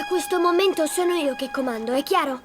Da questo momento sono io che comando, è chiaro?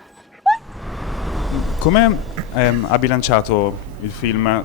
Come ha bilanciato il film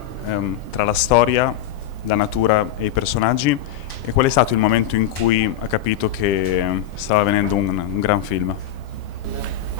tra la storia, la natura e i personaggi? E qual è stato il momento in cui ha capito che stava venendo un gran film?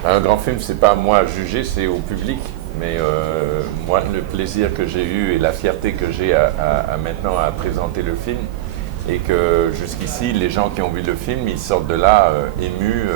Un grand film, c'est pas à moi à juger, c'est au public. Mais moi, le plaisir que j'ai eu et la fierté que j'ai maintenant à présenter le film, et que jusqu'ici, les gens qui ont vu le film, ils sortent de là émus,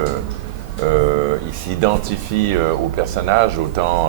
ils s'identifient aux personnages, autant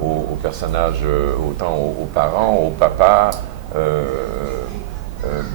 aux personnages, autant aux parents, au papa,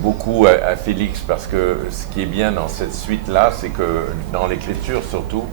beaucoup à Félix, parce que ce qui est bien dans cette suite-là, c'est que dans l'écriture surtout,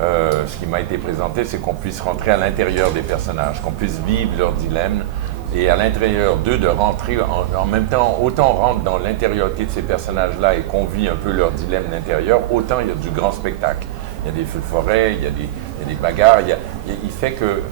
ce qui m'a été présenté, c'est qu'on puisse rentrer à l'intérieur des personnages, qu'on puisse vivre leurs dilemmes, et à l'intérieur d'eux, de rentrer en même temps, autant on rentre dans l'intériorité de ces personnages-là et qu'on vit un peu leurs dilemmes d'intérieur, autant il y a du grand spectacle. Il y a des feux de forêt, il y a des bagarres, il fait que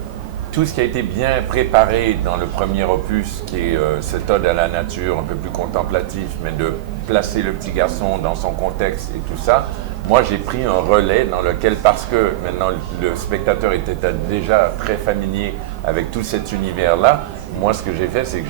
tout ce qui a été bien préparé dans le premier opus, qui est cette ode à la nature, un peu plus contemplatif, mais de placer le petit garçon dans son contexte et tout ça, moi j'ai pris un relais dans lequel, parce que maintenant le spectateur était déjà très familier avec tout cet univers-là, moi ce que j'ai fait, c'est que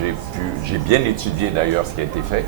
j'ai bien étudié d'ailleurs ce qui a été fait.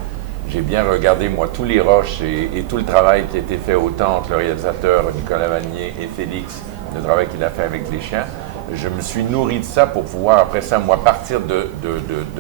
J'ai bien regardé, moi, tous les rushs et tout le travail qui a été fait autant entre le réalisateur Nicolas Vanier et Félix, le travail qu'il a fait avec les chiens. Je me suis nourri de ça pour pouvoir, après ça, moi, partir de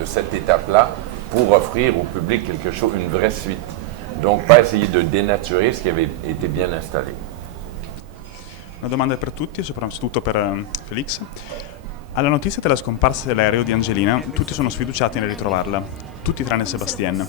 cette étape-là pour offrir au public quelque chose, une vraie suite. Donc, pas essayer de dénaturer ce qui avait été bien installé. Una domanda per tutti, soprattutto per Felix. Alla notizia della scomparsa dell'aereo di Angelina, tutti sono sfiduciati nel ritrovarla, tutti tranne Sébastien.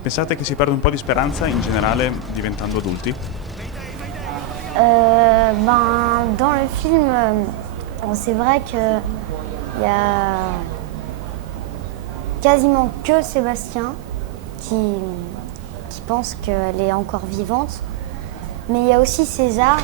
Pensate che si perde un po' di speranza in generale diventando adulti? Dans le film, c'est vrai qu'il y a quasiment que Sébastien qui pense qu'elle est encore vivante. Mais il y a aussi César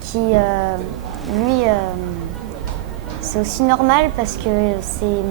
qui, lui, c'est aussi normal parce que c'est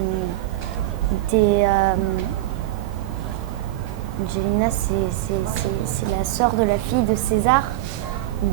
Angelina, c'est la sœur de la fille de César.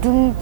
Donc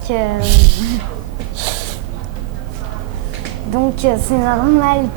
c'est normal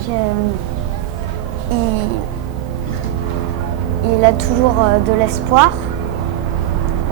qu'il a toujours de l'espoir.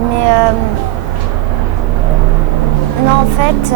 Mais non, en fait...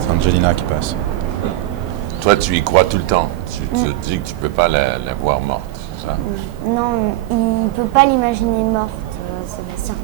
C'est Angelina qui passe. Toi, tu y crois tout le temps. Tu te dis que tu ne peux pas la voir morte, c'est ça? Non, il ne peut pas l'imaginer morte, Sébastien.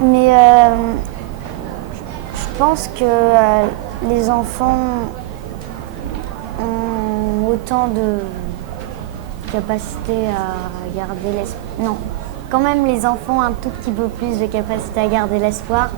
Mais je pense que les enfants ont autant de capacité à garder l'espoir. Non, quand même les enfants ont un tout petit peu plus de capacité à garder l'espoir.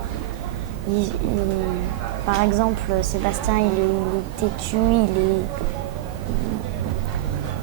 Par exemple, Sébastien, il est têtu,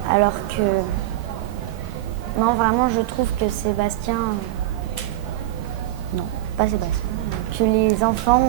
alors que... Non, vraiment, je trouve que Sébastien... Non, pas Sébastien. Que les enfants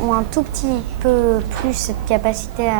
ont un tout petit peu plus cette capacité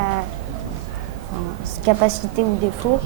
ou défaut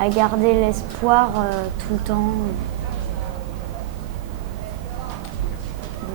à garder l'espoir tout le temps.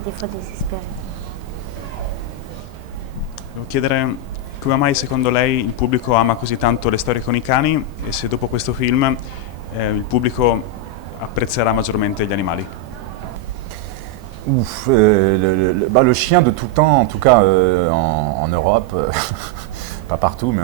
Des fois désespéré. Devo chiedere come mai secondo lei il pubblico ama così tanto le storie con i cani e se dopo questo film il pubblico apprezzerà maggiormente gli animali. Le chien de tout temps, en tout cas en Europe, pas partout, mais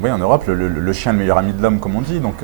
oui, en Europe, le chien est le meilleur ami de l'homme, comme on dit. Donc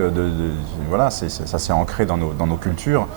voilà, ça s'est ancré dans nos cultures.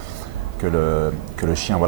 Que le chien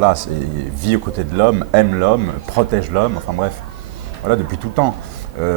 vit aux côtés de l'homme, aime l'homme, protège l'homme, enfin bref, voilà, depuis tout le temps.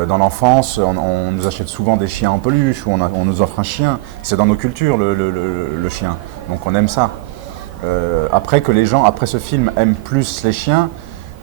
Dans l'enfance, on nous achète souvent des chiens en peluche ou on nous offre un chien. C'est dans nos cultures le chien, donc on aime ça. Après que les gens, après ce film, aiment plus les chiens,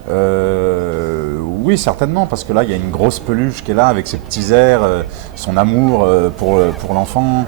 oui, certainement, parce que là, il y a une grosse peluche qui est là avec ses petits airs, son amour pour l'enfant,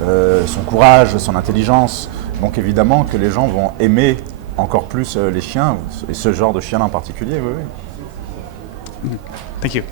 son courage, son intelligence. Donc évidemment que les gens vont aimer encore plus les chiens, et ce genre de chien en particulier, oui, oui. Thank you.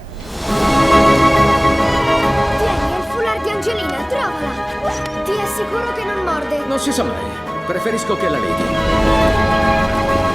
Tieni, è il foulard di Angelina, trovala! Ti assicuro che non morde. Non si sa mai. Preferisco che la leghi.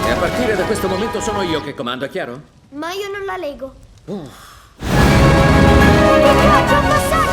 E a partire da questo momento sono io che comando, è chiaro? Ma io non la lego. Uff. Che faccio passare?